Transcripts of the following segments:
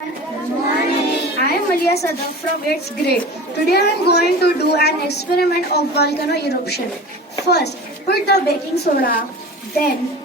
I am Malia Sadaf from 8th grade. Today I am going to do an experiment of volcano eruption. First, put the baking soda, then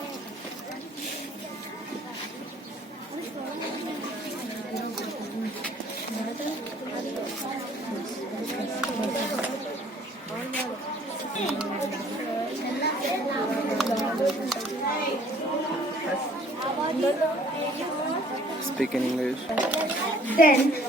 Speak in English.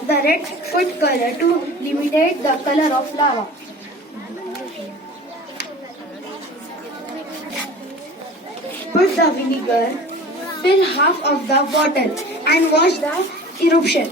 the red food color to imitate the color of lava. Put the vinegar, fill half of the bottle and watch the eruption.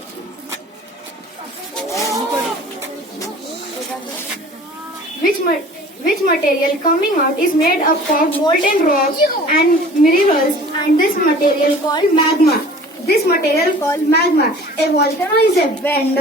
Which material coming out is made up of molten rock and minerals, and this material called magma. This material called magma. A volcano is a bend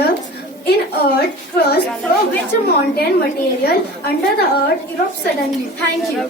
in earth crust from which molten material under the earth erupts suddenly. Thank you.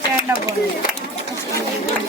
Stand up.